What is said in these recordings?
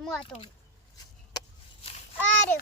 મોતો અરે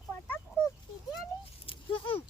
કોટા ખૂબ કીધેલી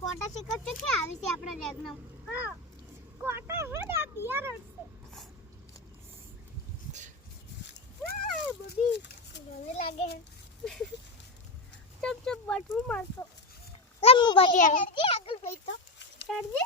કોટા શિકર છે કે આવી છે આપણા રેગનો હા કોટા હે ને બિયાર હશે આ બબી મને લાગે ચપ ચપ બટવું મારતો લે મુ બટી આગળ ભાઈ તો ચડજે